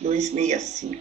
265.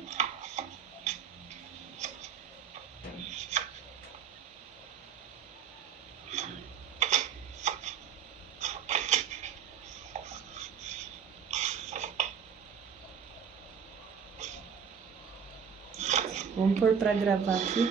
Vamos pôr para gravar aqui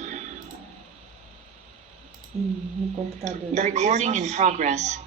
no computador. Recording in progress.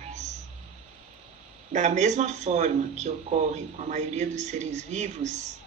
Da mesma forma que ocorre com a maioria dos seres vivos,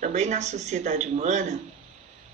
também na sociedade humana,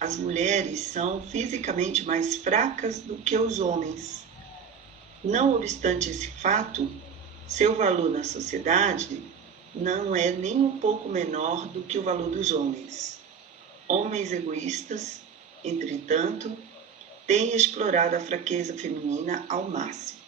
as mulheres são fisicamente mais fracas do que os homens. Não obstante esse fato, seu valor na sociedade não é nem um pouco menor do que o valor dos homens. Homens egoístas, entretanto, têm explorado a fraqueza feminina ao máximo.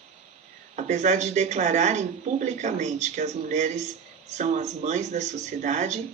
Apesar de declararem publicamente que as mulheres são as mães da sociedade,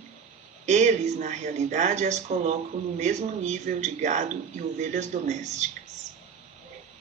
eles, na realidade, as colocam no mesmo nível de gado e ovelhas domésticas.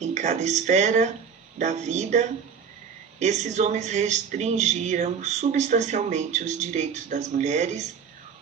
Em cada esfera da vida, esses homens restringiram substancialmente os direitos das mulheres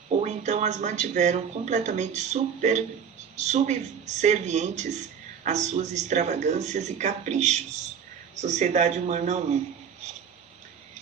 ou então as mantiveram completamente subservientes às suas extravagâncias e caprichos. Sociedade Humana 1.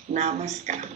Namaskar.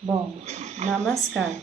Bom, Namaskar.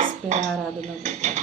Esperar a arada na voltar.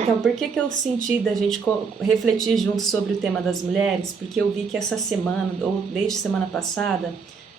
Então, por que eu senti da gente refletir junto sobre o tema das mulheres? Porque eu vi que essa semana, ou desde semana passada,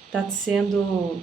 está tendo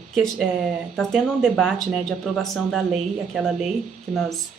um debate, né, de aprovação da lei, aquela lei que nós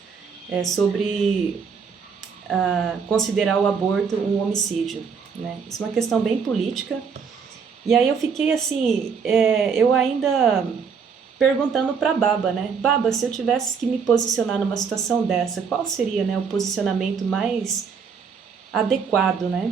sobre considerar o aborto um homicídio, né? Isso é uma questão bem política. E aí eu fiquei assim, eu ainda perguntando para Baba, né? Baba, se eu tivesse que me posicionar numa situação dessa, qual seria, né, o posicionamento mais adequado, né?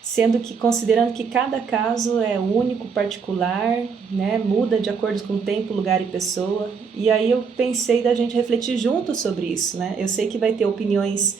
Sendo que, considerando que cada caso é único, particular, né? Muda de acordo com o tempo, lugar e pessoa. E aí eu pensei da gente refletir junto sobre isso, né? Eu sei que vai ter opiniões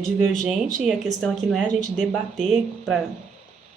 divergentes e a questão aqui não é a gente debater,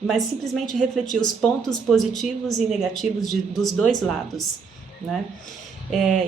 mas simplesmente refletir os pontos positivos e negativos dos dois lados, né?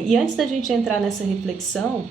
E antes da gente entrar nessa reflexão,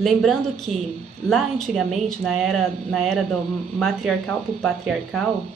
lembrando que lá antigamente, na era do matriarcal para o patriarcal,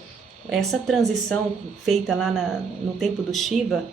essa transição feita lá no tempo do Shiva,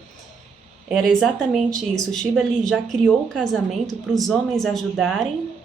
era exatamente isso. O Shiva ele já criou o casamento para os homens ajudarem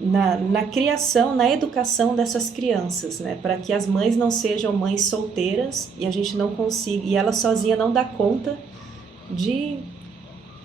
na criação, na educação dessas crianças, né? Para que as mães não sejam mães solteiras e a gente não consiga, e ela sozinha não dá conta de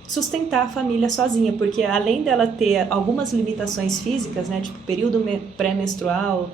sustentar a família sozinha, porque além dela ter algumas limitações físicas, né, tipo período pré-menstrual,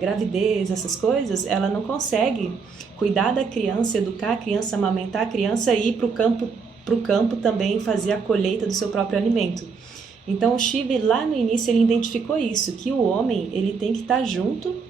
gravidez, essas coisas, ela não consegue cuidar da criança, educar a criança, amamentar a criança e ir para o campo também fazer a colheita do seu próprio alimento. Então o Shiva lá no início ele identificou isso, que o homem ele tem que estar junto,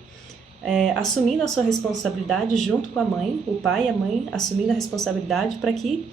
assumindo a sua responsabilidade junto com a mãe, o pai e a mãe assumindo a responsabilidade para que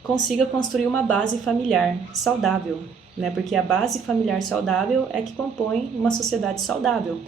consiga construir uma base familiar saudável, né? Porque a base familiar saudável é que compõe uma sociedade saudável.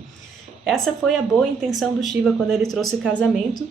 Essa foi a boa intenção do Shiva quando ele trouxe o casamento.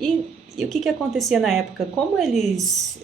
E o que acontecia na época? Como eles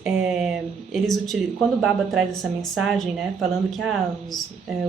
utilizam, quando o Baba traz essa mensagem, né, falando que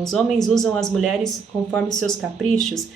os homens usam as mulheres conforme seus caprichos,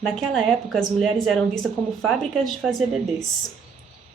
naquela época as mulheres eram vistas como fábricas de fazer bebês,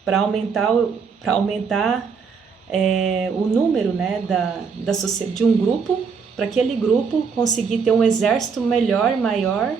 para aumentar o número, né, de um grupo, para aquele grupo conseguir ter um exército melhor, maior,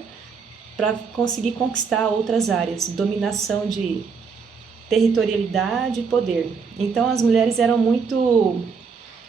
para conseguir conquistar outras áreas, dominação de territorialidade e poder. Então as mulheres eram muito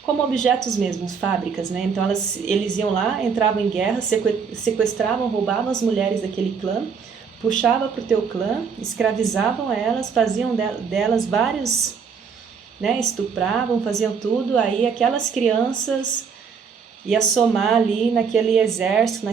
como objetos mesmo, fábricas, né? Então eles iam lá, entravam em guerra, sequestravam, roubavam as mulheres daquele clã, puxavam para o teu clã, escravizavam elas, faziam delas vários, né, estupravam, faziam tudo, aí aquelas crianças ia somar ali naquele exército,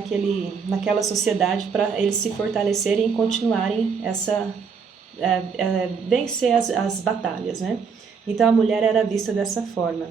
naquela sociedade para eles se fortalecerem e continuarem vencer as batalhas, né? Então a mulher era vista dessa forma.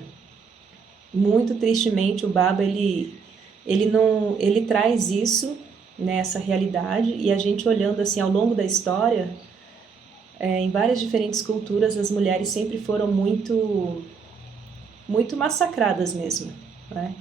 Muito tristemente o Baba ele traz isso nessa realidade, e a gente olhando assim ao longo da história, em várias diferentes culturas as mulheres sempre foram muito massacradas mesmo, né?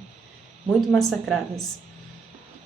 Muito massacradas.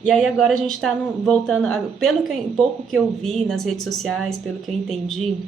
E aí agora a gente está voltando, pelo pouco que eu vi nas redes sociais, pelo que eu entendi,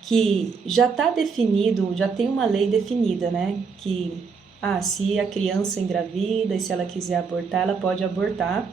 que já está definido, já tem uma lei definida, né? Que se a criança engravida e se ela quiser abortar, ela pode abortar,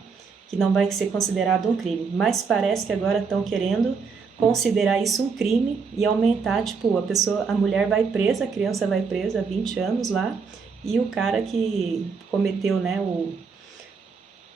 que não vai ser considerado um crime. Mas parece que agora estão querendo considerar isso um crime e aumentar, tipo, a mulher vai presa, a criança vai presa há 20 anos lá, e o cara que cometeu, né,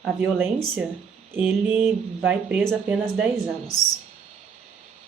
a violência, ele vai preso apenas 10 anos.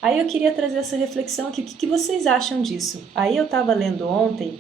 Aí eu queria trazer essa reflexão aqui, o que vocês acham disso? Aí eu estava lendo ontem,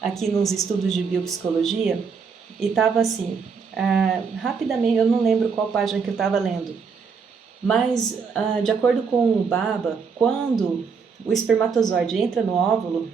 aqui nos estudos de biopsicologia, e estava assim, rapidamente, eu não lembro qual página que eu estava lendo, mas de acordo com o Baba, quando o espermatozoide entra no óvulo,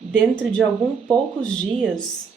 dentro de poucos dias,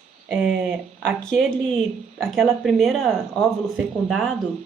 aquela primeira óvulo fecundado,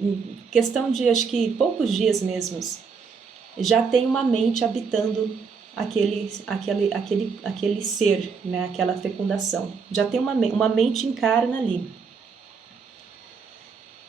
em questão de acho que poucos dias mesmos, já tem uma mente habitando aquele ser, né? Aquela fecundação. Já tem uma mente encarna ali.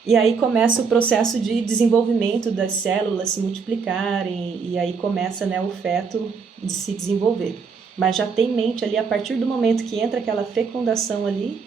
E aí começa o processo de desenvolvimento das células se multiplicarem, e aí começa, né, o feto de se desenvolver. Mas já tem mente ali, a partir do momento que entra aquela fecundação ali,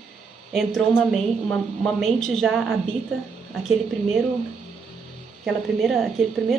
entrou uma mente já habita aquele primeiro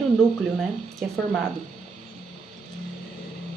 núcleo, né, que é formado.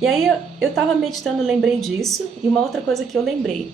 E aí eu estava meditando, lembrei disso, e uma outra coisa que eu lembrei.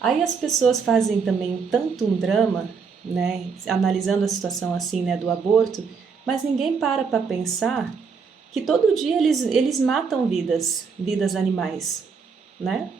Aí as pessoas fazem também tanto um drama, né, analisando a situação assim, né, do aborto, mas ninguém para pensar que todo dia eles matam vidas animais, né?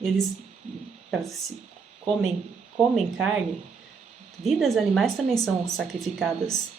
Eles comem carne. Vidas animais também são sacrificadas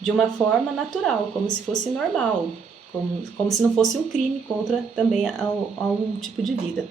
de uma forma natural, como se fosse normal, como se não fosse um crime contra também a um tipo de vida.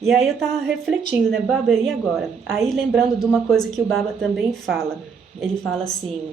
E aí eu estava refletindo, né, Baba, e agora? Aí lembrando de uma coisa que o Baba também fala. Ele fala assim,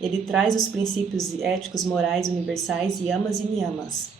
ele traz os princípios éticos, morais, universais, yamas e niyamas,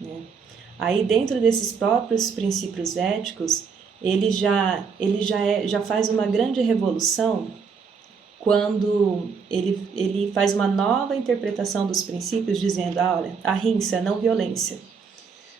né? Aí dentro desses próprios princípios éticos, ele já faz uma grande revolução quando ele faz uma nova interpretação dos princípios, dizendo, olha, ahimsa, não violência,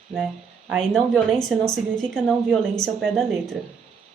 né? Aí não violência não significa não violência ao pé da letra,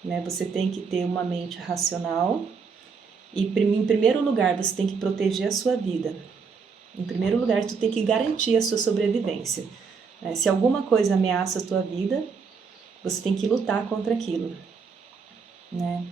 né? Você tem que ter uma mente racional e, em primeiro lugar, você tem que proteger a sua vida. Em primeiro lugar, tu tem que garantir a sua sobrevivência. Se alguma coisa ameaça a tua vida, você tem que lutar contra aquilo, né?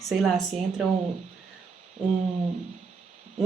Sei lá, se entra um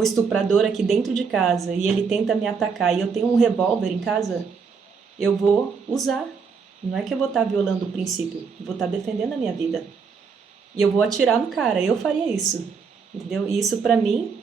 estuprador aqui dentro de casa e ele tenta me atacar e eu tenho um revólver em casa, eu vou usar. Não é que eu vou estar violando o princípio, eu vou estar defendendo a minha vida. E eu vou atirar no cara, eu faria isso, entendeu? E isso para mim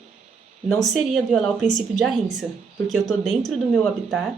não seria violar o princípio de ahimsa, porque eu estou dentro do meu habitat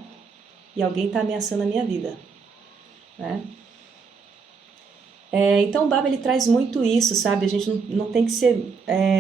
e alguém está ameaçando a minha vida, né? Então o Baba ele traz muito isso, sabe? A gente não tem que ser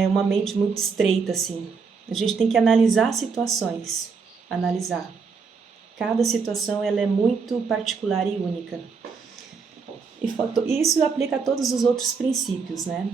uma mente muito estreita assim. A gente tem que analisar situações, analisar. Cada situação ela é muito particular e única. E isso aplica a todos os outros princípios, né?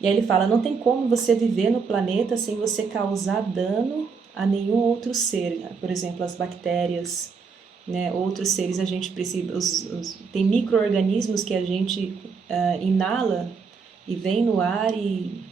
E aí ele fala, não tem como você viver no planeta sem você causar dano a nenhum outro ser. Por exemplo, as bactérias, né? Outros seres a gente precisa... tem micro-organismos que a gente inala e vem no ar e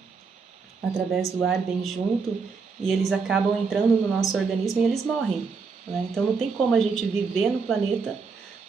através do ar vem junto e eles acabam entrando no nosso organismo e eles morrem, né? Então não tem como a gente viver no planeta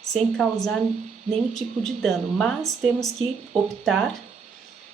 sem causar nenhum tipo de dano, mas temos que optar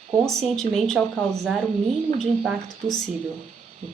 conscientemente ao causar o mínimo de impacto possível.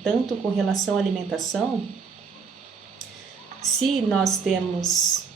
Tanto com relação à alimentação, se nós temos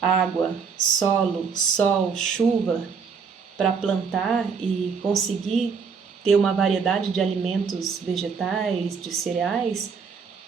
água, solo, sol, chuva para plantar e conseguir ter uma variedade de alimentos vegetais, de cereais,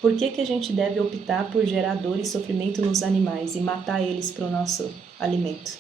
por que a gente deve optar por gerar dor e sofrimento nos animais e matar eles para o nosso alimento?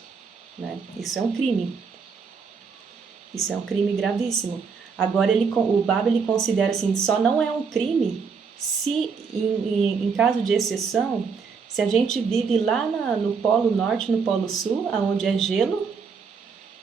Né? Isso é um crime. Isso é um crime gravíssimo. Agora, o Baba ele considera assim, só não é um crime se, em caso de exceção, se a gente vive lá no Polo Norte, no Polo Sul, onde é gelo,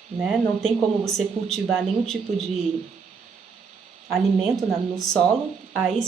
né? Não tem como você cultivar nenhum tipo de alimento no solo. Aí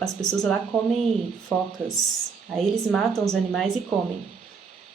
as pessoas lá comem focas, aí eles matam os animais e comem.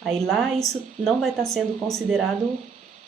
Aí lá isso não vai estar sendo considerado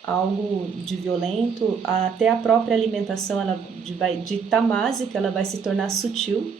algo de violento, até a própria alimentação de tamásica, ela vai se tornar sutil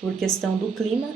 por questão do clima,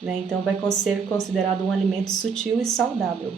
né? Então vai ser considerado um alimento sutil e saudável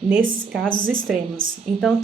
nesses casos extremos. Então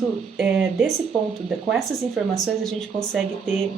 desse ponto, com essas informações a gente consegue ter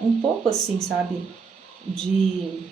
um pouco assim, sabe, de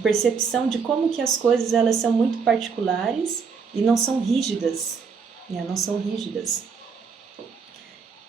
percepção de como que as coisas elas são muito particulares e não são rígidas, né? Não são rígidas.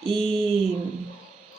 E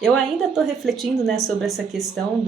eu ainda estou refletindo, né, sobre essa questão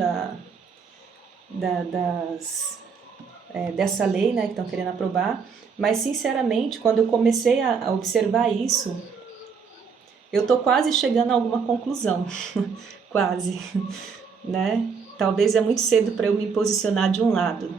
dessa lei, né, que estão querendo aprovar, mas sinceramente, quando eu comecei a observar isso, eu estou quase chegando a alguma conclusão, quase, né? Talvez é muito cedo para eu me posicionar de um lado,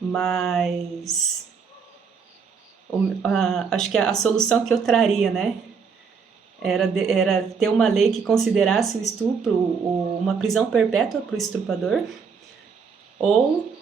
mas acho que a solução que eu traria, né, era ter uma lei que considerasse o estupro uma prisão perpétua para o estuprador, ou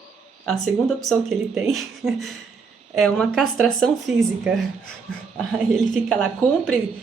a segunda opção que ele tem é uma castração física. Aí ele fica lá, cumpre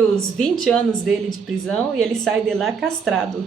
os 20 anos dele de prisão e ele sai de lá castrado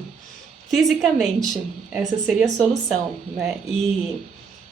fisicamente. Essa seria a solução, né? E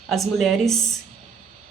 as mulheres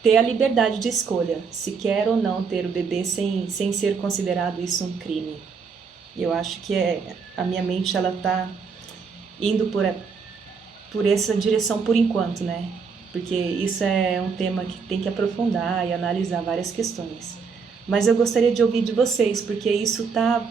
ter a liberdade de escolha, se quer ou não ter o bebê sem ser considerado isso um crime. Eu acho que a minha mente ela está indo por essa direção por enquanto, né? Porque isso é um tema que tem que aprofundar e analisar várias questões. Mas eu gostaria de ouvir de vocês, porque isso está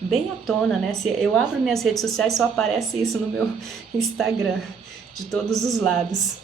bem à tona, né? Se eu abro minhas redes sociais, só aparece isso no meu Instagram, de todos os lados.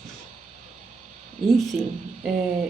Enfim,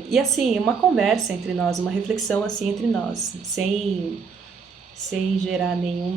e assim, uma conversa entre nós, uma reflexão assim entre nós, sem gerar nenhum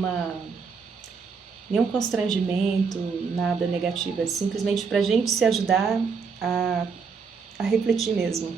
constrangimento, nada negativo, é simplesmente para a gente se ajudar a refletir mesmo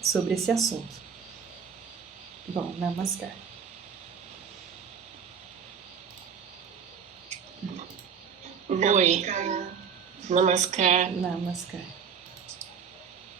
sobre esse assunto. Bom, namaskar. Oi, namaskar. Namaskar.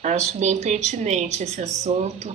Acho bem pertinente esse assunto,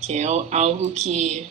que é algo que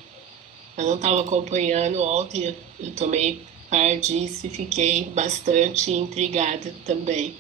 eu não estava acompanhando ontem, eu tomei par disso e fiquei bastante intrigada também.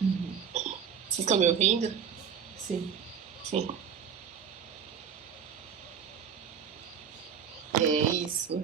Vocês estão me ouvindo? Sim. Sim. É isso.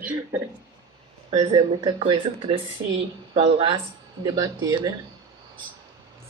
Mas é muita coisa para se falar, se debater, né?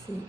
Sim.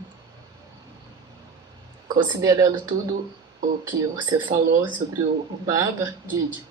Considerando tudo o que você falou sobre o Baba, Didi,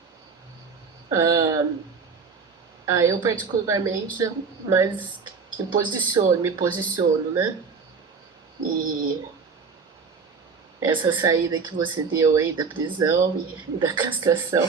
eu particularmente, mas que me posiciono, né? E essa saída que você deu aí da prisão e da castração,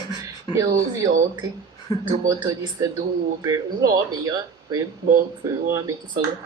eu ouvi ontem do motorista do Uber, um homem, ó, foi bom, foi um homem que falou.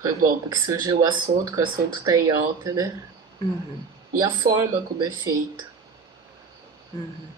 Foi bom, porque surgiu o assunto, que o assunto está em alta, né? Uhum. E a forma como é feito. Uhum.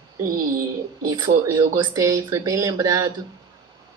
Eu gostei, foi bem lembrado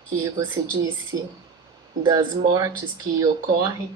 que você disse das mortes que ocorrem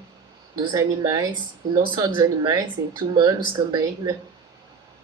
dos animais, e não só dos animais, entre humanos também, né?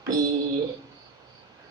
E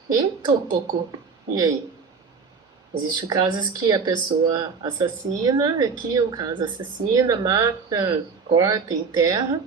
então um pouco, e aí? Existem casos que a pessoa assassina, aqui é um caso assassina, mata, corta, enterra,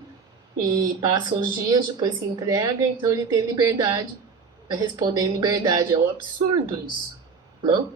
e passa uns dias, depois se entrega, então ele tem liberdade, vai responder em liberdade. É um absurdo isso, não?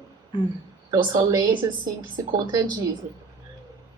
Então são leis assim que se contradizem.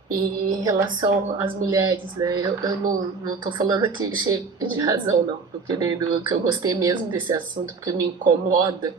E em relação às mulheres, né? Eu não tô falando aqui cheio de razão, não. Tô querendo que eu gostei mesmo desse assunto, porque me incomoda.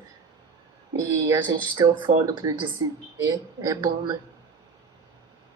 E a gente ter um fórum para decidir é bom, né?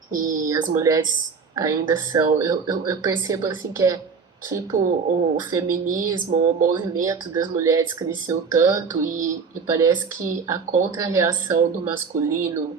E as mulheres ainda são. Eu percebo assim que é tipo o feminismo, o movimento das mulheres cresceu tanto e parece que a contra-reação do masculino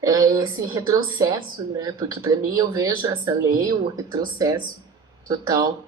é esse retrocesso, né? Porque para mim eu vejo essa lei um retrocesso total.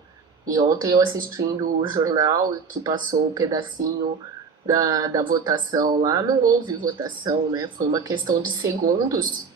E ontem eu assistindo o jornal que passou um pedacinho da votação lá, não houve votação, né? Foi uma questão de segundos.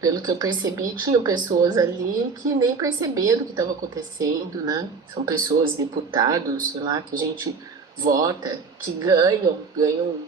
Pelo que eu percebi, tinham pessoas ali que nem perceberam o que estava acontecendo, né? São pessoas, deputados, sei lá, que a gente vota, que ganham um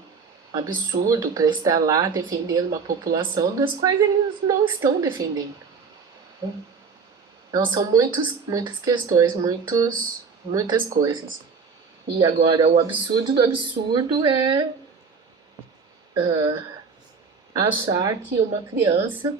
absurdo para estar lá defendendo uma população das quais eles não estão defendendo. Então são muitas questões, muitas coisas. E agora o absurdo do absurdo é achar que uma criança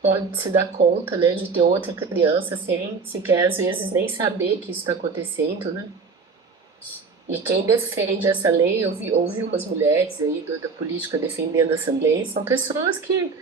pode se dar conta, né, de ter outra criança sem sequer às vezes nem saber que isso está acontecendo, né? E quem defende essa lei, ouvi umas mulheres aí da política defendendo essa lei, são pessoas que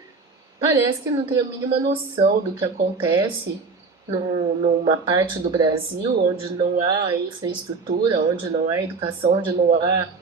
parece que não têm a mínima noção do que acontece numa parte do Brasil onde não há infraestrutura, onde não há educação, onde não há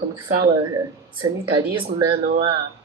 como que fala, sanitarismo, né? Não há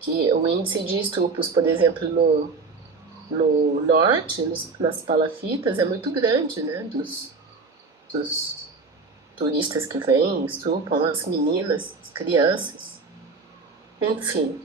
que o índice de estupros, por exemplo, no norte, nas palafitas, é muito grande, né? Dos turistas que vêm, estupram as meninas, as crianças. Enfim,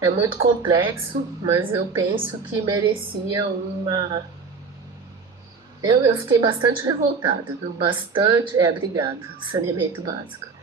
é muito complexo, mas eu penso que merecia uma. Eu fiquei bastante revoltada, viu? Bastante. Obrigada, saneamento básico.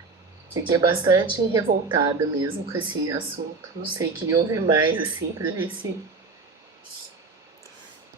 Fiquei bastante revoltada mesmo com esse assunto. Não sei, queria ouvir mais, assim, para ver se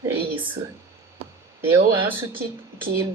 é isso. Eu acho que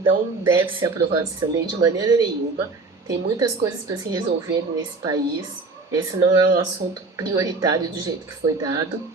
não deve ser aprovada essa lei de maneira nenhuma. Tem muitas coisas para se resolver nesse país. Esse não é um assunto prioritário do jeito que foi dado.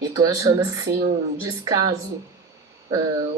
E estou achando assim um descaso.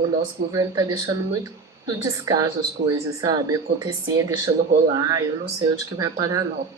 O nosso governo está deixando muito do descaso as coisas, sabe? Acontecer, deixando rolar. Eu não sei onde que vai parar, não.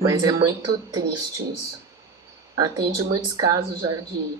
Mas é muito triste isso. Atende muitos casos já de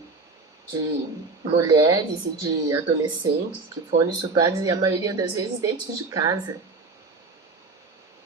mulheres e de adolescentes que foram estuprados e a maioria das vezes dentro de casa,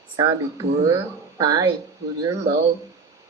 sabe? Por pai, por irmão.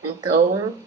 Então,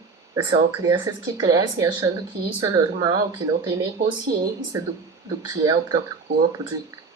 são crianças que crescem achando que isso é normal, que não tem nem consciência do que é o próprio corpo,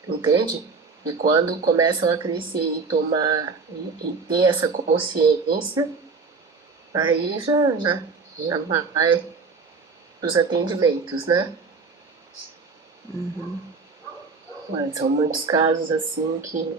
entende? E quando começam a crescer e tomar e ter essa consciência, aí já vai para os atendimentos, né? Mas são muitos casos assim que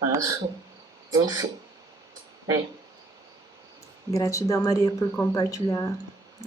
acho, enfim, é. Gratidão, Maria, por compartilhar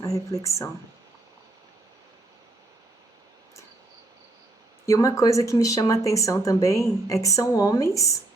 a reflexão. E uma coisa que me chama a atenção também é que são homens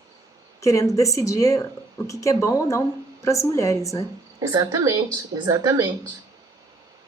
querendo decidir o que é bom ou não para as mulheres, né? Exatamente, exatamente.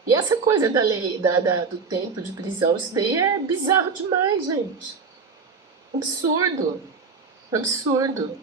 E essa coisa da lei, do tempo de prisão, isso daí é bizarro demais, gente. Absurdo, absurdo.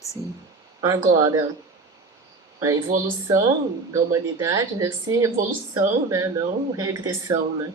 Sim. Agora, a evolução da humanidade deve ser evolução, né? Não regressão, né?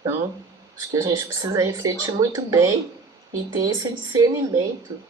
Então, acho que a gente precisa refletir muito bem e ter esse discernimento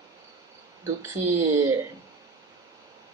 do que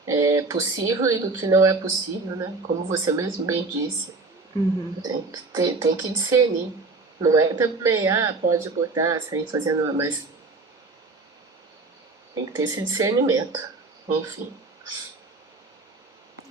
é possível e do que não é possível, né? Como você mesmo bem disse. Tem que discernir. Não é também, pode botar, sair fazendo, mas tem que ter esse discernimento. Enfim.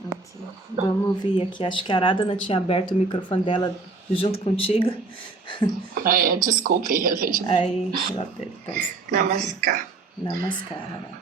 Ok. Vamos ouvir aqui. Acho que a Aradhana tinha aberto o microfone dela junto contigo. Desculpe. Aí ela tá. Namaskar. Namaskar, Aradhana.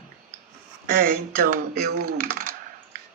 Então,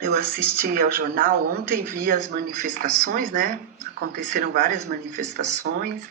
eu assisti ao jornal, ontem vi as manifestações, né? Aconteceram várias manifestações,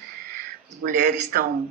as mulheres estão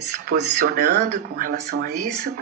se posicionando com relação a isso,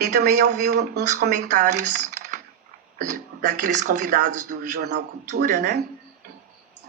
e também ouvi uns comentários daqueles convidados do Jornal Cultura, né?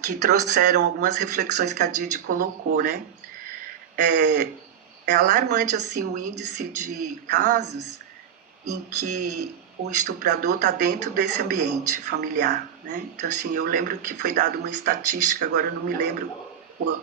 Que trouxeram algumas reflexões que a Didi colocou, né? É alarmante, assim, o índice de casos em que o estuprador está dentro desse ambiente familiar, né? Então, assim, eu lembro que foi dada uma estatística, agora eu não me lembro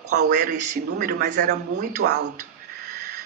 qual era esse número, mas era muito alto,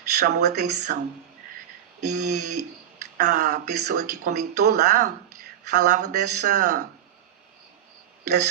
chamou atenção. E a pessoa que comentou lá falava dessa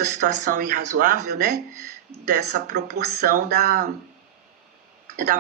situação irrazoável, né? Dessa proporção da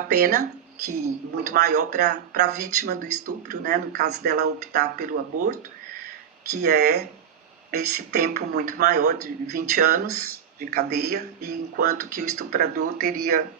pena, que muito maior para a vítima do estupro, né? No caso dela optar pelo aborto, que é esse tempo muito maior, de 20 anos de cadeia, e enquanto que o estuprador teria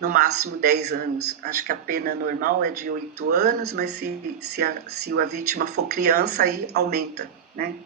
no máximo 10 anos. Acho que a pena normal é de 8 anos, mas se a vítima for criança, aí aumenta, né?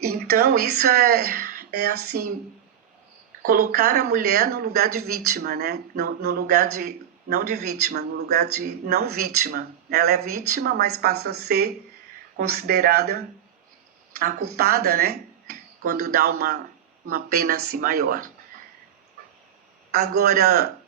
Então, isso é assim, colocar a mulher no lugar de vítima, né? No lugar de, não de vítima, no lugar de não vítima. Ela é vítima, mas passa a ser considerada a culpada, né? Quando dá uma pena assim maior. Agora,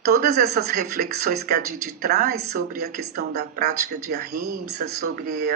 todas essas reflexões que a Didi traz sobre a questão da prática de ahimsa, sobre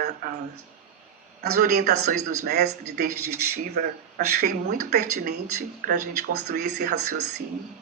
as orientações dos mestres desde Shiva, achei muito pertinente para a gente construir esse raciocínio,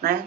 né?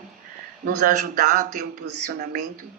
Nos ajudar a ter um posicionamento.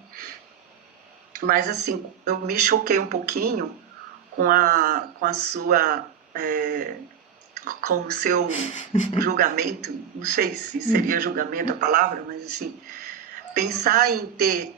Mas, assim, eu me choquei um pouquinho com a sua... com o seu julgamento, não sei se seria julgamento a palavra, mas, assim, pensar em ter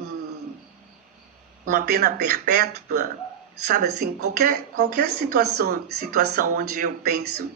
uma pena perpétua, sabe, assim, qualquer situação onde eu penso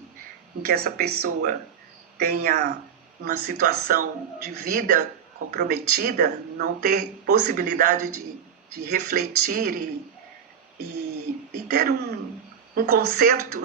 em que essa pessoa tenha uma situação de vida comprometida, não ter possibilidade de refletir e ter um conserto,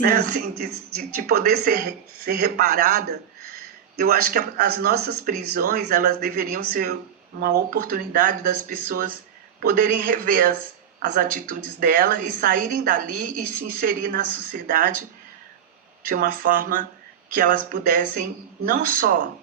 né, assim, de poder ser reparada. Eu acho que as nossas prisões, elas deveriam ser uma oportunidade das pessoas poderem rever as atitudes dela e saírem dali e se inserir na sociedade de uma forma que elas pudessem não só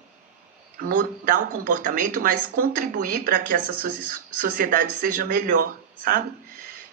mudar o comportamento, mas contribuir para que essa sociedade seja melhor, sabe?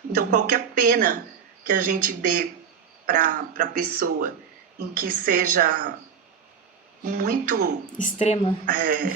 Então, qualquer pena que a gente dê para a pessoa em que seja muito... extremo.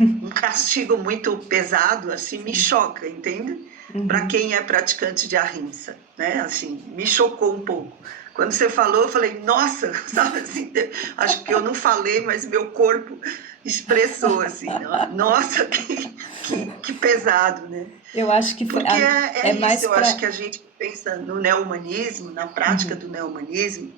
Um castigo muito pesado, assim, me choca, entende? Para quem é praticante de ahimsa, né? Assim, me chocou um pouco. Quando você falou, eu falei, nossa, sabe assim, acho que eu não falei, mas meu corpo expressou, assim, nossa, que pesado, né? Eu acho que foi, porque é isso, mais eu acho que a gente pensa no neo-humanismo, na prática do neo-humanismo,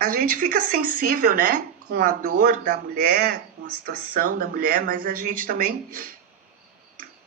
a gente fica sensível, né? Com a dor da mulher, com a situação da mulher, mas a gente também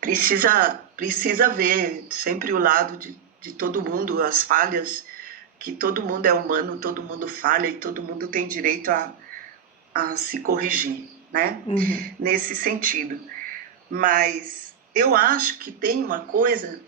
precisa ver sempre o lado de todo mundo, as falhas, que todo mundo é humano, todo mundo falha e todo mundo tem direito a se corrigir, né? Nesse sentido. Mas eu acho que tem uma coisa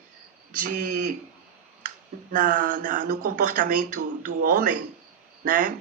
no comportamento do homem, né?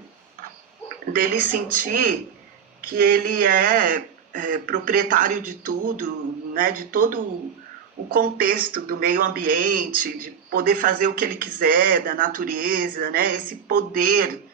Dele sentir que ele é proprietário de tudo, né? De todo o contexto do meio ambiente, de poder fazer o que ele quiser da natureza, né? Esse poder,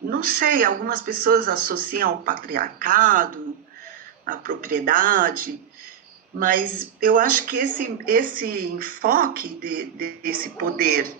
não sei, algumas pessoas associam ao patriarcado, à propriedade, mas eu acho que esse enfoque desse poder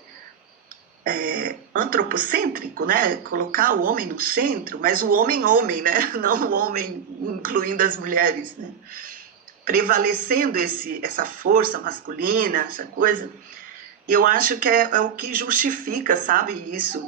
antropocêntrico, né? Colocar o homem no centro, mas o homem, né? Não o homem incluindo as mulheres, né? Prevalecendo essa força masculina, essa coisa, eu acho que é o que justifica, sabe, isso,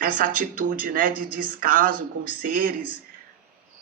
essa atitude, né, de descaso com os seres,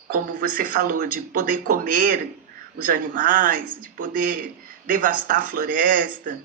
como você falou, de poder comer os animais, de poder devastar a floresta,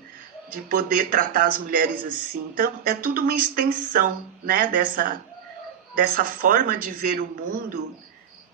de poder tratar as mulheres assim. Então, é tudo uma extensão, né, dessa forma de ver o mundo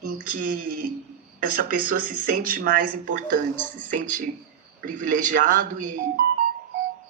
em que essa pessoa se sente mais importante, se sente privilegiado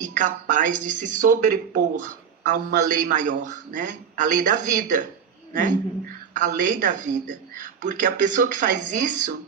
e capaz de se sobrepor a uma lei maior, né? A lei da vida, né? A lei da vida. Porque a pessoa que faz isso,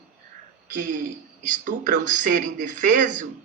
que estupra um ser indefeso,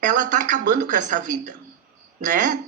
ela está acabando com essa vida, né?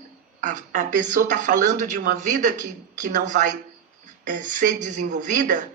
A pessoa está falando de uma vida que não vai ser desenvolvida.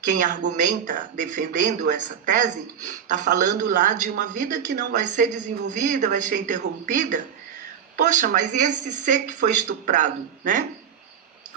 Quem argumenta defendendo essa tese está falando lá de uma vida que não vai ser desenvolvida, vai ser interrompida. Poxa, mas e esse ser que foi estuprado, né?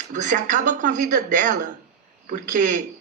Você acaba com a vida dela, porque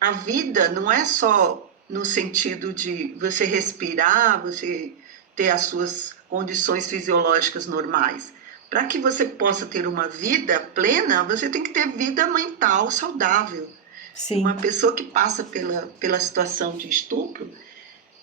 a vida não é só no sentido de você respirar, você ter as suas condições fisiológicas normais. Para que você possa ter uma vida plena, você tem que ter vida mental saudável. Sim. Uma pessoa que passa pela situação de estupro,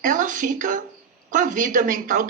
ela fica com a vida mental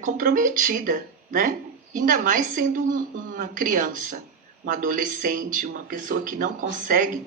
comprometida, né? Ainda mais sendo uma criança, um adolescente, uma pessoa que não consegue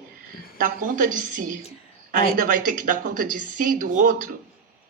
dar conta de si. Ainda vai ter que dar conta de si, do outro,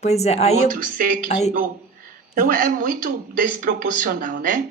pois é, do outro ser que tirou. Então, é muito desproporcional, né?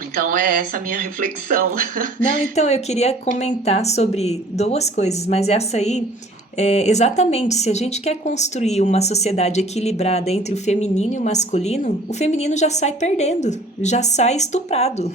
Então, é essa a minha reflexão. Não, então eu queria comentar sobre duas coisas, mas essa aí, exatamente, se a gente quer construir uma sociedade equilibrada entre o feminino e o feminino já sai perdendo, já sai estuprado.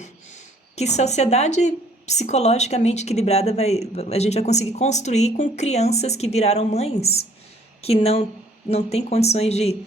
Que sociedade psicologicamente equilibrada a gente vai conseguir construir com crianças que viraram mães, que não tem condições de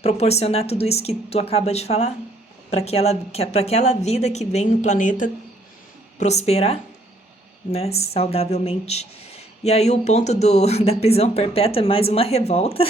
proporcionar tudo isso que tu acaba de falar? Para aquela vida que vem no planeta prosperar, né, saudavelmente. E aí o ponto da prisão perpétua é mais uma revolta,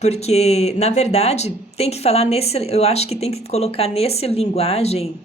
porque, na verdade, tem que falar eu acho que tem que colocar nessa linguagem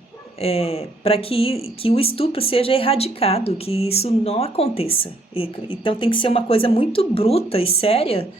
para que o estupro seja erradicado, que isso não aconteça. Então tem que ser uma coisa muito bruta e séria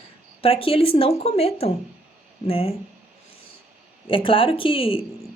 para que eles não cometam, né? É claro que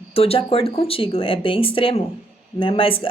estou de acordo contigo, é bem extremo, né? Mas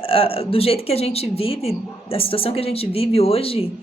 do jeito que a gente vive, da situação que a gente vive hoje,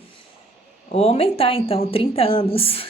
ou aumentar então 30 anos,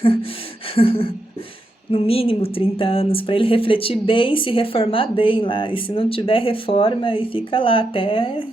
no mínimo 30 anos, para ele refletir bem, se reformar bem lá. E se não tiver reforma, e fica lá até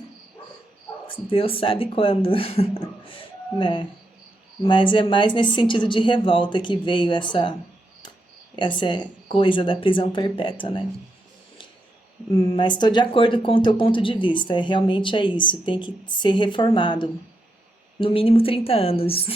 Deus sabe quando, né? Mas é mais nesse sentido de revolta que veio essa coisa da prisão perpétua, né? Mas estou de acordo com o teu ponto de vista, realmente é isso, tem que ser reformado, no mínimo 30 anos.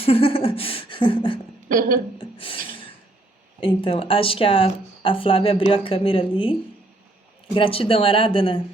Então, acho que a Flávia abriu a câmera ali. Gratidão, Aradhana,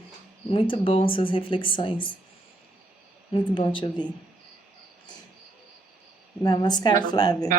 muito bom suas reflexões, muito bom te ouvir. Namaskar, Flávia.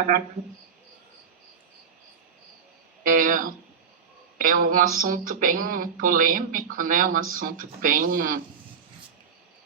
É um assunto bem polêmico, né? Um assunto bem...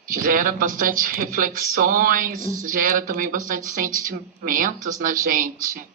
gera bastante reflexões, gera também bastante sentimentos na gente.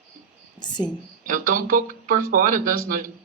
Sim. Eu estou um pouco por fora das notícias,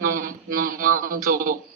não ando ouvindo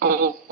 muito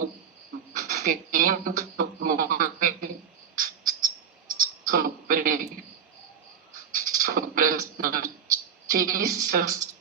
sobre as notícias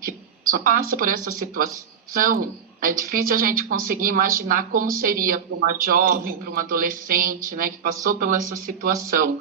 que só passa por essa situação. É difícil a gente conseguir imaginar como seria para uma jovem, para uma adolescente, né, que passou por essa situação.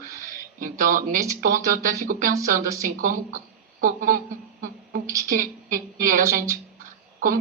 Então, nesse ponto, eu até fico pensando assim, como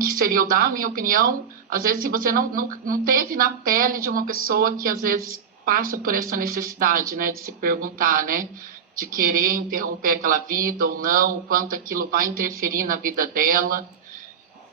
que seria, eu dar a minha opinião, às vezes, se você não teve na pele de uma pessoa que, às vezes, passa por essa necessidade, né, de se perguntar, né, de querer interromper aquela vida ou não, o quanto aquilo vai interferir na vida dela,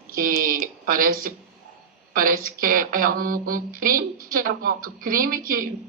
que parece que é um crime, crime que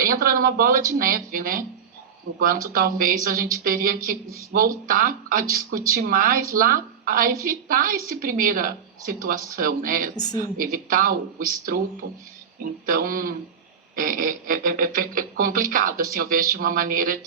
entra numa bola de neve, né? Enquanto talvez a gente teria que voltar a discutir mais lá, a evitar essa primeira situação, né? Sim. Evitar o estupro. Então, é complicado, assim, eu vejo de uma maneira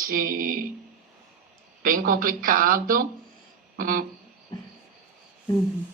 bem complicado.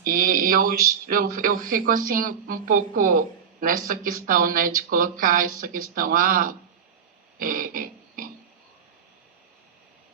E eu fico, assim, um pouco nessa questão, né, de colocar essa questão,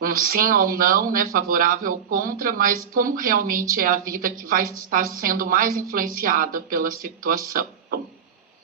um sim ou não, né, favorável ou contra, mas como realmente é a vida que vai estar sendo mais influenciada pela situação.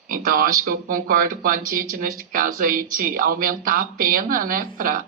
Então, acho que eu concordo com a Didi nesse caso aí de aumentar a pena, né, para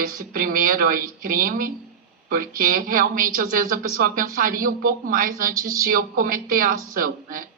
esse primeiro aí crime, porque realmente às vezes a pessoa pensaria um pouco mais antes de eu cometer a ação, né?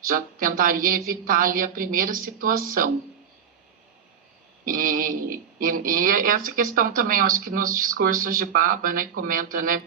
Já tentaria evitar ali a primeira situação. E essa questão também, eu acho que nos discursos de Baba, né, comenta, né,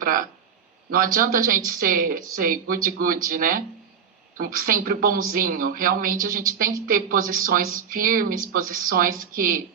não adianta a gente ser good, né, sempre bonzinho. Realmente a gente tem que ter posições firmes, posições que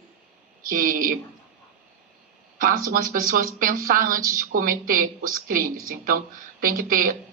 façam as pessoas pensar antes de cometer os crimes. Então, tem que ter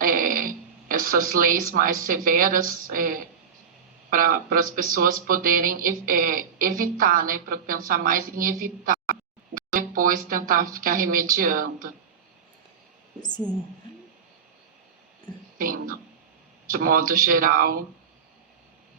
essas leis mais severas para as pessoas poderem evitar, né? Para pensar mais em evitar, depois tentar ficar remediando. Sim. Sim, de modo geral,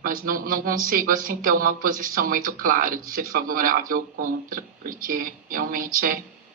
mas não consigo assim ter uma posição muito clara de ser favorável ou contra, porque realmente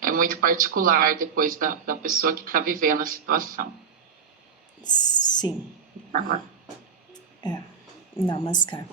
é muito particular depois da pessoa que está vivendo a situação. Sim. Agora. Namaskar.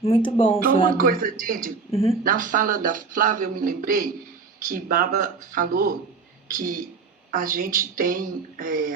Muito bom, Só uma Flávia. coisa, Didi, na fala da Flávia eu me lembrei que Baba falou que a gente tem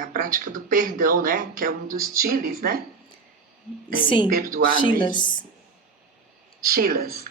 a prática do perdão, né? Que é um dos chiles, né? Sim, perdoar, Chilas. Chilas.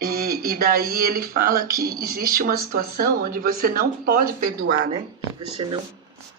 E daí ele fala que existe uma situação onde você não pode perdoar, né?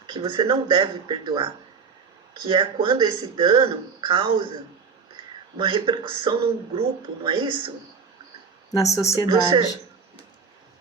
Que você não deve perdoar. Que é quando esse dano causa uma repercussão num grupo, não é isso? Na sociedade.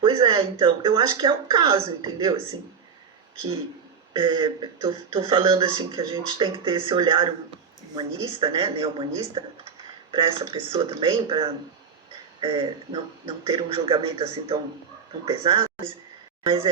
Pois é, então, eu acho que é o caso, entendeu? Assim, que tô falando assim que a gente tem que ter esse olhar humanista, né? Neo-humanista, para essa pessoa também, para não ter um julgamento assim tão pesado. Mas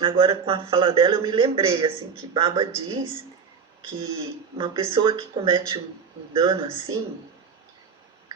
agora com a fala dela eu me lembrei assim que Baba diz que uma pessoa que comete um dano assim,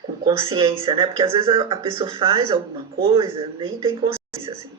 com consciência, né? Porque às vezes a pessoa faz alguma coisa, nem tem consciência, assim.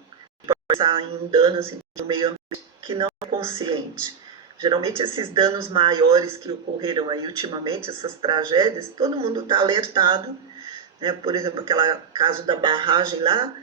Pode pensar em um dano assim, no meio ambiente que não é consciente. Geralmente esses danos maiores que ocorreram aí ultimamente, essas tragédias, todo mundo está alertado, né? Por exemplo, aquele caso da barragem lá,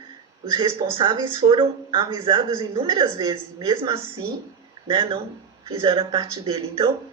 os responsáveis foram avisados inúmeras vezes, mesmo assim, né, não fizeram a parte dele. Então,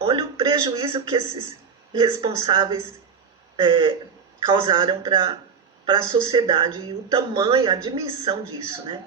olha o prejuízo que esses responsáveis causaram para a sociedade e o tamanho, a dimensão disso, né?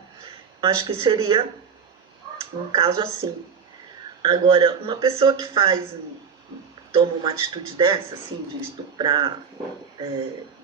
Eu acho que seria um caso assim. Agora, uma pessoa que toma uma atitude dessa, assim, de estuprar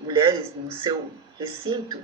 mulheres no seu recinto,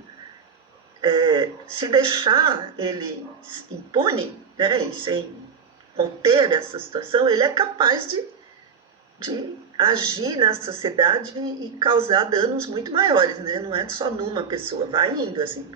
se deixar ele impune, né, e sem conter essa situação, ele é capaz de agir na sociedade e causar danos muito maiores, né? Não é só numa pessoa, vai indo, assim.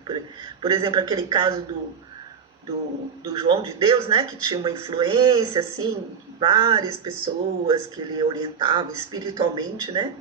Por exemplo, aquele caso do João de Deus, né? Que tinha uma influência, assim, várias pessoas que ele orientava espiritualmente, né?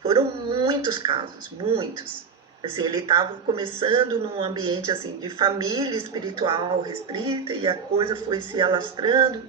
Foram muitos casos, muitos. Assim, ele estava começando num ambiente, assim, de família espiritual restrita e a coisa foi se alastrando.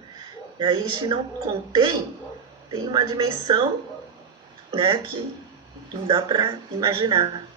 E aí, se não contém, tem uma dimensão, né, que não dá para imaginar.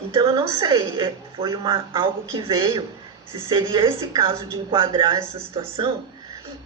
Então, eu não sei, foi algo que veio, se seria esse caso de enquadrar essa situação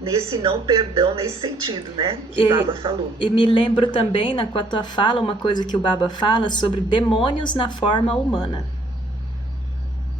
nesse não perdão, nesse sentido, né, que Baba falou. E me lembro também, com a tua fala, uma coisa que o Baba fala sobre demônios na forma humana,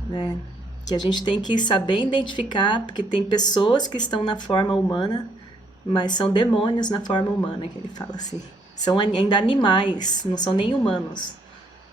né? Que a gente tem que saber identificar, porque tem pessoas que estão na forma humana, mas são demônios na forma humana, que ele fala assim. São ainda animais, não são nem humanos,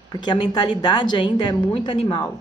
porque a mentalidade ainda é muito animal.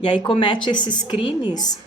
E aí comete esses crimes.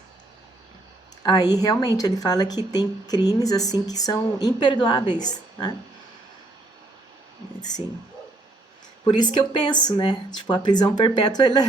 Aí realmente ele fala que tem crimes assim que são imperdoáveis, né? Assim. Por isso que eu penso, né? Tipo, a prisão perpétua ela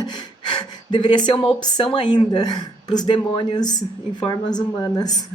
deveria ser uma opção ainda para os demônios em formas humanas,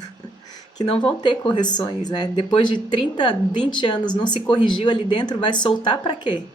que não vão ter correções, né? Depois de 30, 20 anos não se corrigiu ali dentro, vai soltar para quê?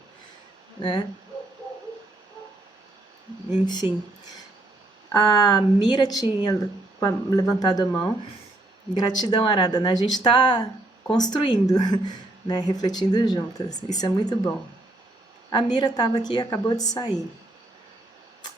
Né? Enfim. A Mira tinha levantado a mão. Gratidão, Arada, né? A gente está construindo, né? Refletindo juntas. Isso é muito bom. A Mira estava aqui e acabou de sair.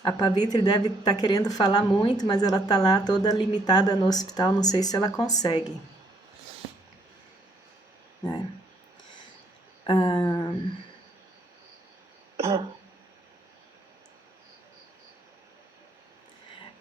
A Pavitri deve estar querendo falar muito, mas ela está lá toda limitada no hospital, não sei se ela consegue. É.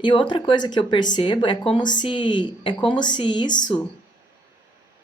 E outra coisa que eu percebo é como se isso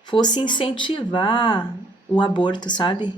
fosse incentivar o aborto, sabe?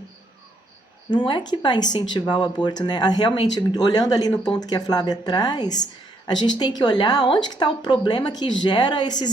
Não é que vai incentivar o aborto, né? Realmente, olhando ali no ponto que a Flávia traz, a gente tem que olhar onde que está o problema que gera esses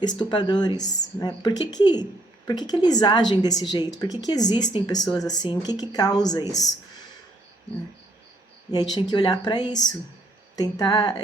estupradores, né? Por que eles agem desse jeito? Por que existem pessoas assim? O que causa isso? E aí tinha que olhar para isso, tentar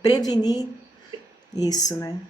prevenir isso, né?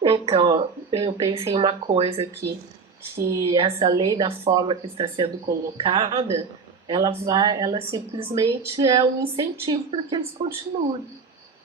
Então, eu pensei em uma coisa aqui, que essa lei da forma que está sendo colocada, ela simplesmente é um incentivo para que eles continuem.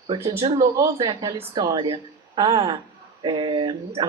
Porque, de novo, é aquela história, a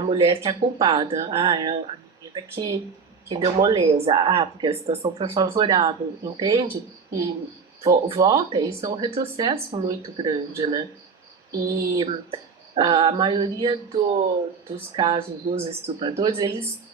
mulher que é culpada, é a menina que deu moleza, porque a situação foi favorável, entende? E volta, isso é um retrocesso muito grande, né? E a maioria dos casos dos estupradores, eles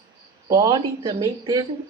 podem também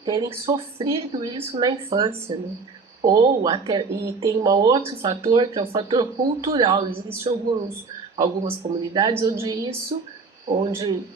terem sofrido isso na infância, né? Ou até, e tem um outro fator, que é o fator cultural. Existem algumas comunidades onde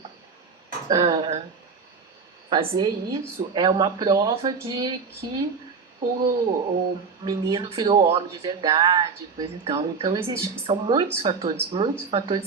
fazer isso é uma prova de que o menino virou homem de verdade, coisa e tal. Então, são muitos fatores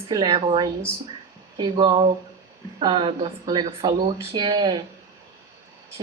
que levam a isso, que igual a nossa colega falou, que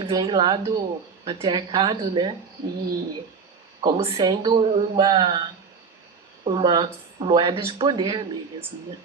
vem lá do patriarcado, né? E como sendo uma moeda de poder mesmo, né?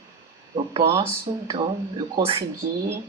Eu posso, então eu consegui.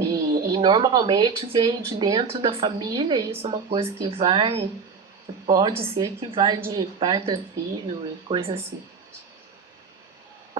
E normalmente vem de dentro da família, e isso é uma coisa que pode ser que vai de pai para filho e coisa assim.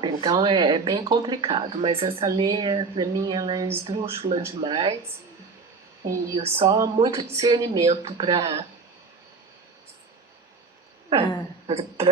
Então é bem complicado, mas essa lei, para mim, ela é esdrúxula demais e só muito discernimento para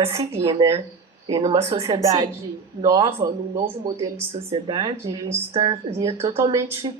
seguir, né? E numa Sim. sociedade nova, num novo modelo de sociedade, isso estaria totalmente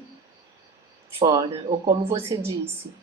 fora. Ou como você disse,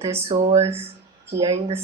pessoas que ainda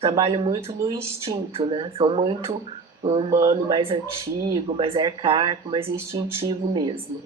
trabalham muito no instinto, né? São muito um humano mais antigo, mais arcaico, mais instintivo mesmo.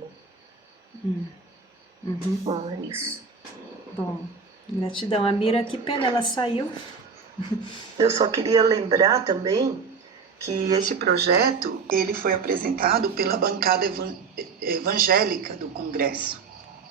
Bom, é isso. Bom, gratidão. A Mira, que pena, ela saiu. Eu só queria lembrar também que esse projeto ele foi apresentado pela bancada evangélica do Congresso,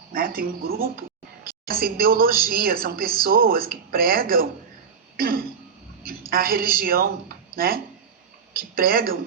né? Tem um grupo que tem essa ideologia, são pessoas que pregam a religião, né? Que pregam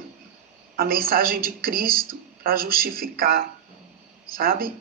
a mensagem de Cristo para justificar, sabe?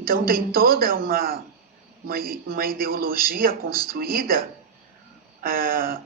Então tem toda uma ideologia construída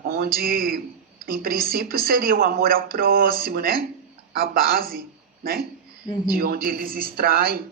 onde, em princípio, seria o amor ao próximo, né? A base, né? De onde eles extraem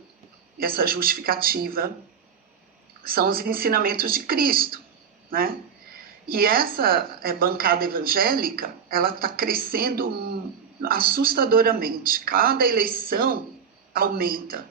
essa justificativa são os ensinamentos de Cristo, né? E essa bancada evangélica, ela está crescendo assustadoramente. Cada eleição aumenta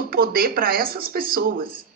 o poder para essas pessoas,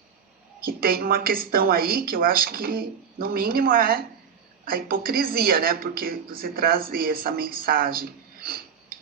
que tem uma questão aí que eu acho que, no mínimo, é a hipocrisia, né? Porque você trazer essa mensagem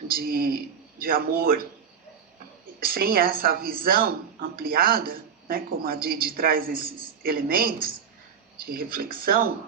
de amor sem essa visão ampliada, né? Como a Didi traz esses elementos de reflexão,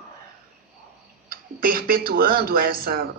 perpetuando essa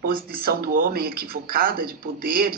posição do homem equivocada de poder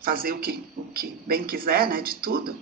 fazer o que bem quiser, né? De tudo.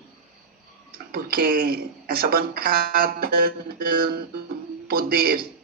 Porque essa bancada dando poder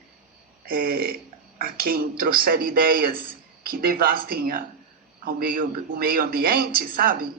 a quem trouxer ideias que devastem o meio ambiente, sabe?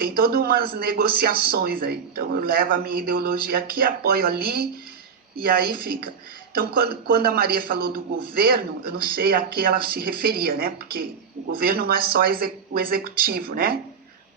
tem todas umas negociações aí. Então, eu levo a minha ideologia aqui, apoio ali, e aí fica. Então, quando a Maria falou do governo, eu não sei a que ela se referia, né? Porque o governo não é só o executivo, né?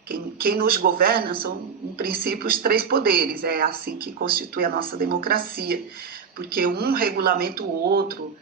Quem nos governa são, em princípio, os 3 poderes. É assim que constitui a nossa democracia. Porque um regulamenta o outro,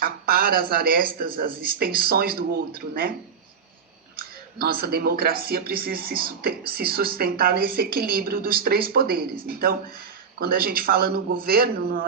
apara as arestas, as extensões do outro, né? Nossa democracia precisa se sustentar nesse equilíbrio dos 3 poderes. Então, quando a gente fala no governo,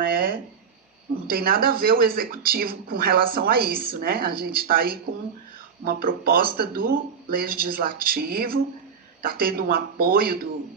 não tem nada a ver o executivo com relação a isso, né? A gente está aí com uma proposta do legislativo, está tendo um apoio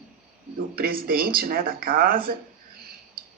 do presidente, né, da casa,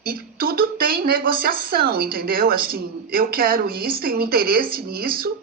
e tudo tem negociação, entendeu? Assim, eu quero isso, tenho interesse nisso,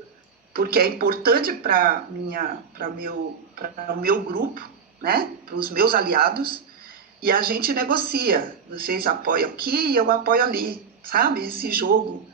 porque é importante para o meu grupo, né, para os meus aliados, e a gente negocia. Vocês apoiam aqui e eu apoio ali, sabe? Esse jogo.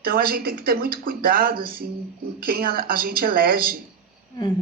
Então, a gente tem que ter muito cuidado assim, com quem a gente elege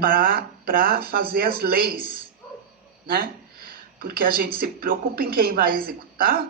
para fazer as leis, né? Porque a gente se preocupa em quem vai executar,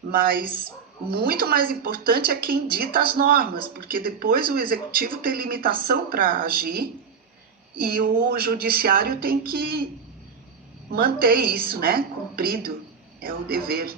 mas muito mais importante é quem dita as normas, porque depois o executivo tem limitação para agir e o judiciário tem que manter isso, né? Cumprido, é o dever.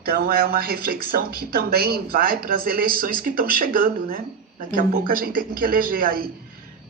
Então, é uma reflexão que também vai para as eleições que estão chegando, né? Daqui a pouco a gente tem que eleger aí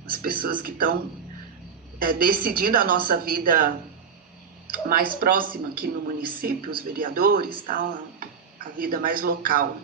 as pessoas que estão decidindo a nossa vida mais próxima aqui no município, os vereadores, tal, a vida mais local.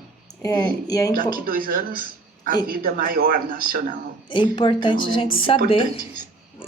Daqui 2 anos, a vida maior, nacional. É importante então, a gente saber.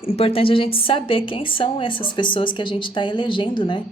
Importante a gente saber quem são essas pessoas que a gente está elegendo, né?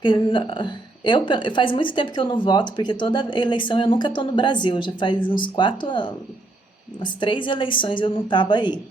Porque faz muito tempo que eu não voto, porque toda eleição eu nunca estou no Brasil. Já faz umas 3 eleições eu não estava aí.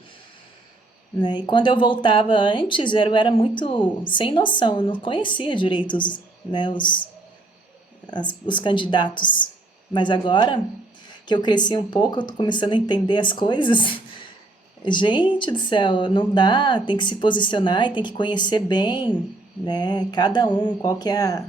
Né? E quando eu voltava antes, eu era muito sem noção, eu não conhecia direito os candidatos. Mas agora que eu cresci um pouco, eu tô começando a entender as coisas. Gente do céu, não dá, tem que se posicionar e tem que conhecer bem, né? Cada um, qual que é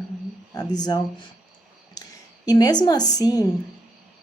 a visão. E mesmo assim,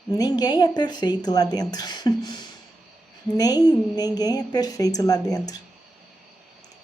ninguém é perfeito lá dentro. Ninguém é perfeito lá dentro.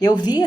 Eu vi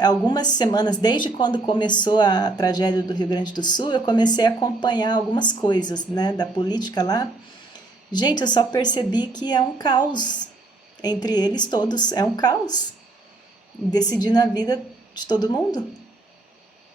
algumas semanas, desde quando começou a tragédia do Rio Grande do Sul, eu comecei a acompanhar algumas coisas, né, da política lá. Gente, eu só percebi que é um caos. Entre eles todos, é um caos. Decidindo a vida de todo mundo.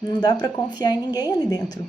Não dá para confiar em ninguém ali dentro.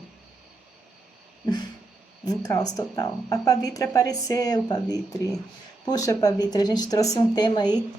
Um caos total. A Pavitri apareceu, Pavitri. Puxa, Pavitri, a gente trouxe um tema aí.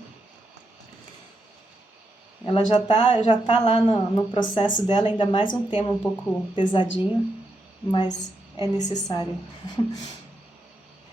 Ela já tá lá no processo dela, ainda mais um tema um pouco pesadinho, mas é necessário.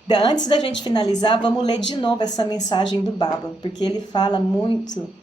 Antes da gente finalizar, vamos ler de novo essa mensagem do Baba, porque ele fala muito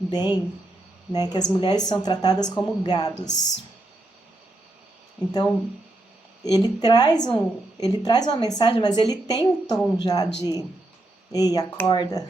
bem, né, que as mulheres são tratadas como gados. Então, ele traz uma mensagem, mas ele tem um tom já de ei, acorda,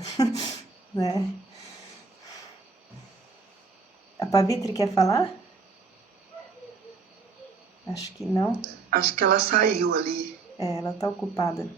né? A Pavitri quer falar? Acho que não. Acho que ela saiu ali. Ela tá ocupada.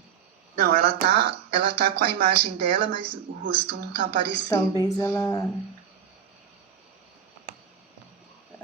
Não, ela tá com a imagem dela, mas o rosto não tá aparecendo. Talvez ela...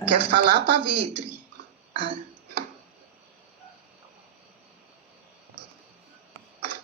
Quer falar, Pavitri?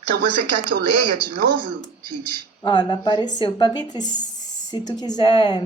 Então, você quer que eu leia de novo, Didi? Ela apareceu. Pavitri, se tu quiser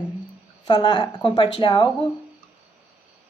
compartilhar algo,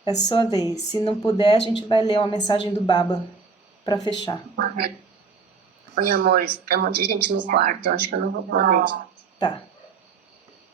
é sua vez. Se não puder, a gente vai ler uma mensagem do Baba para fechar. Oi, amores, tem um monte de gente no quarto, eu acho que eu não vou poder. Tá.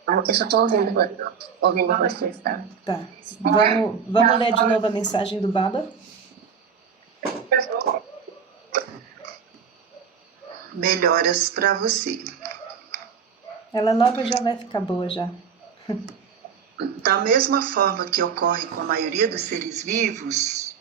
Eu só tô ouvindo vocês, tá? Tá. Vamos ler de novo a mensagem do Baba? Melhoras para você. Ela logo já vai ficar boa já. Da mesma forma que ocorre com a maioria dos seres vivos,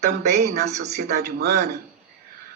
também na sociedade humana,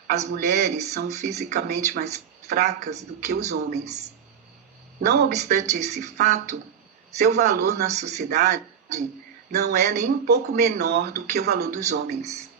as mulheres são fisicamente mais fracas do que os homens. Não obstante esse fato, seu valor na sociedade não é nem um pouco menor do que o valor dos homens.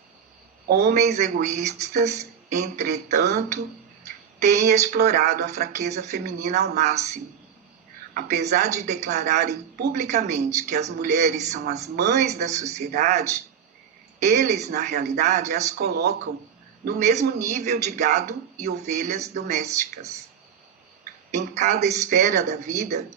Homens egoístas, entretanto, têm explorado a fraqueza feminina ao máximo. Apesar de declararem publicamente que as mulheres são as mães da sociedade, eles, na realidade, as colocam no mesmo nível de gado e ovelhas domésticas. Em cada esfera da vida,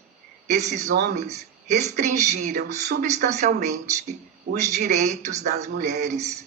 esses homens restringiram substancialmente os direitos das mulheres,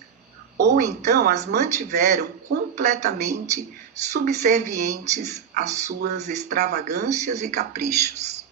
ou então as mantiveram completamente subservientes às suas extravagâncias e caprichos.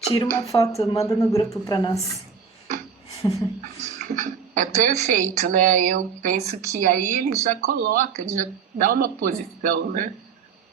Tira uma foto, manda no grupo para nós. É perfeito, né? Eu penso que aí ele já coloca, ele já dá uma posição, né?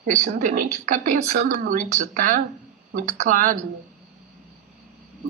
A gente não tem nem que ficar pensando muito, tá? Muito claro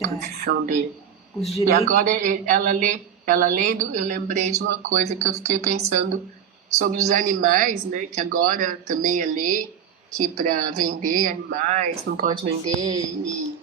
a posição dele. Os E direitos. agora ela lendo, eu lembrei de uma coisa que eu fiquei pensando sobre os animais, né? Que agora também é lei que para vender animais não pode vender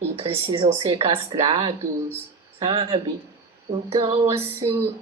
e precisam ser castrados, sabe? Então, assim,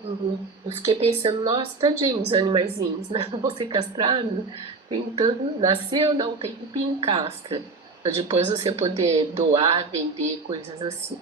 eu fiquei pensando, nossa, tadinho dos animaizinhos, né? Não vou ser castrado, tentando, nasceu, dá um tempinho, castra, para depois você poder doar, vender, coisas assim.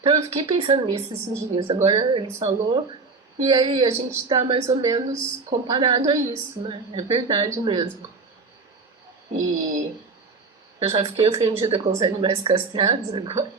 Então, eu fiquei pensando nisso esses dias. Agora ele falou, e aí a gente está mais ou menos comparado a isso, né? É verdade mesmo. E eu já fiquei ofendida com os animais castrados agora.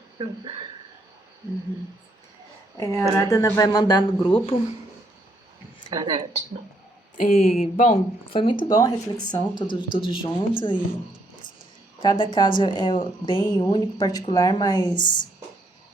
A Aradhana vai mandar no grupo. Verdade. E, bom, foi muito bom a reflexão, tudo junto. E cada caso é bem único, particular, mas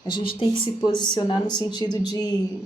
a gente tem que se posicionar no sentido de...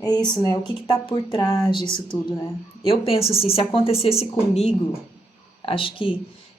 É isso, né? O que está por trás disso tudo, né? Eu penso assim, se acontecesse comigo,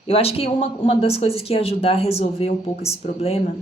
eu acho que uma das coisas que ia ajudar a resolver um pouco esse problema,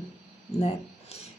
né,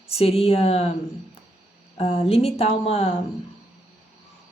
seria limitar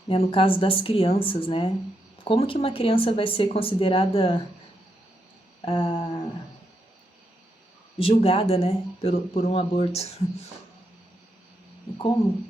né, no caso das crianças, né? Como que uma criança vai ser considerada julgada, né, por um aborto? Como?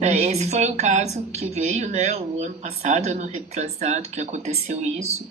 Esse foi um caso que veio, né, o ano passado, ano retrasado, que aconteceu isso.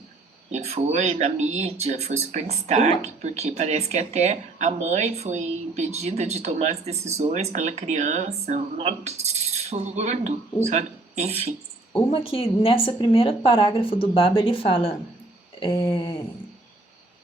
E foi na mídia, foi super destaque, porque parece que até a mãe foi impedida de tomar as decisões pela criança. Um absurdo, sabe? Enfim. Uma que nessa primeira parágrafo do Baba ele fala...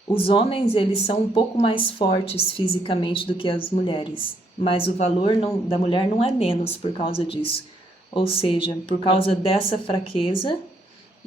Os homens, eles são um pouco mais fortes fisicamente do que as mulheres, mas o valor da mulher não é menos por causa disso. Ou seja, por causa dessa fraqueza,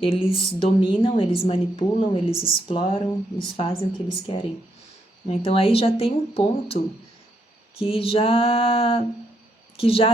eles dominam, eles manipulam, eles exploram, eles fazem o que eles querem. Então aí já tem um ponto que já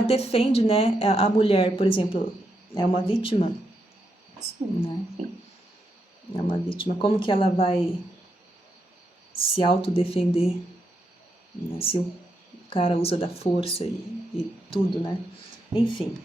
defende, né, a mulher, por exemplo, é uma vítima, né? É uma vítima. Como que ela vai se autodefender, né? Se o cara usa da força e tudo, né? Enfim.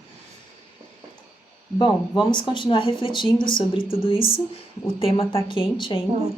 Bom, vamos continuar refletindo sobre tudo isso. O tema tá quente ainda.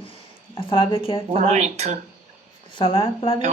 A Flávia quer falar? Muito. Falar, Flávia? É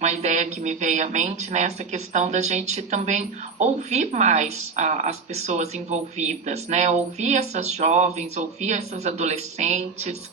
uma ideia que me veio à mente, né? Essa questão da gente também ouvir mais as pessoas envolvidas, né? Ouvir essas jovens, ouvir essas adolescentes,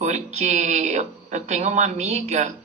porque eu tenho uma amiga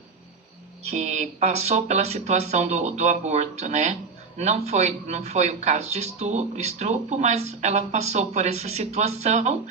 que passou pela situação do aborto, né? Não foi o caso de estupro, mas ela passou por essa situação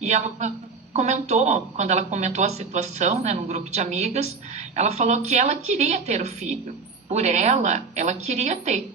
e ela comentou, quando ela comentou a situação, né, num grupo de amigas, ela falou que ela queria ter o filho. Por ela queria ter.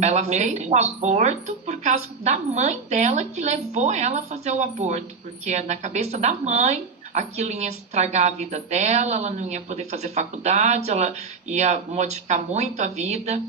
Ela fez o aborto por causa da mãe dela que levou ela a fazer o aborto, porque na cabeça da mãe aquilo ia estragar a vida dela, ela não ia poder fazer faculdade, ela ia modificar muito a vida.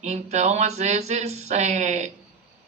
Então, às vezes,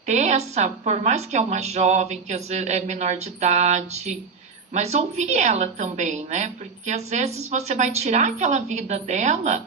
ter essa, por mais que é uma jovem, que às vezes é menor de idade, mas ouvir ela também, né? Porque às vezes você vai tirar aquela vida dela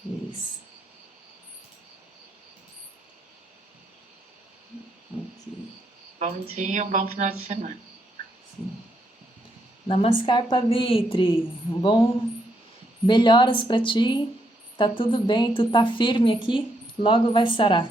Isso. Aqui. Bom dia, um bom final de semana. Sim. Namaskar, Pavitri. Melhoras para ti. Tá tudo bem, tu tá firme aqui, logo vai sarar.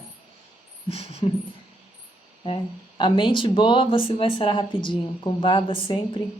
A mente boa você vai sarar rapidinho. Com baba sempre.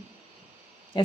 É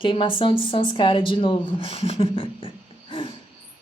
queimação de samskara de novo.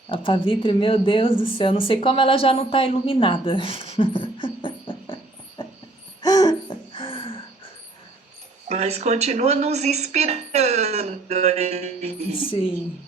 A Pavitri, meu Deus do céu, não sei como ela já não tá iluminada. Mas continua nos inspirando aí. Sim.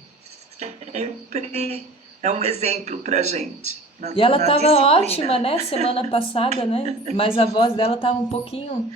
Sempre é um exemplo pra gente. E ela na tava disciplina. ótima, né? Semana passada, né? Mas a voz dela tava um pouquinho.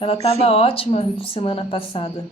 Ela tava Sim. ótima semana passada.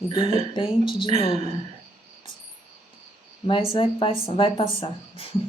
E de repente, de novo. Mas vai passar. Ô,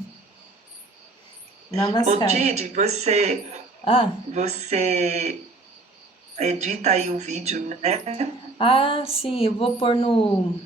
Namaskar. Didi, você Ah, edita aí o vídeo, né? sim, eu vou pôr no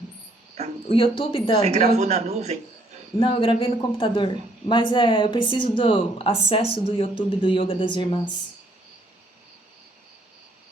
Tá. o YouTube Você do gravou na nuvem? Não, eu gravei no computador. Mas eu preciso do acesso do YouTube do Yoga das Irmãs.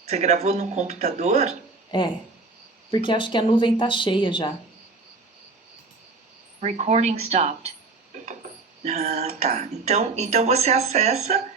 Você gravou no computador? Porque acho que a nuvem tá cheia já. Recording stopped. Ah, tá. Então você acessa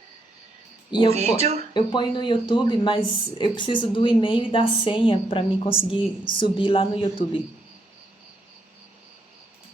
E o vídeo. eu ponho no YouTube, mas eu preciso do e-mail e da senha para mim conseguir subir lá no YouTube.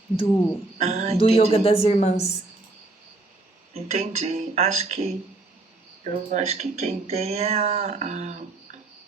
Do Entendi. Yoga das Irmãs. Entendi. Eu acho que quem tem é a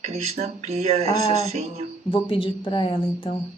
Krishna Priya, essa senha. Vou pedir para ela então.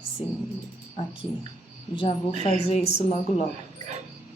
Sim, aqui. Já vou fazer isso logo logo.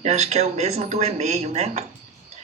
Eu acho que é o mesmo do e-mail, né?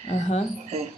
Aham. É.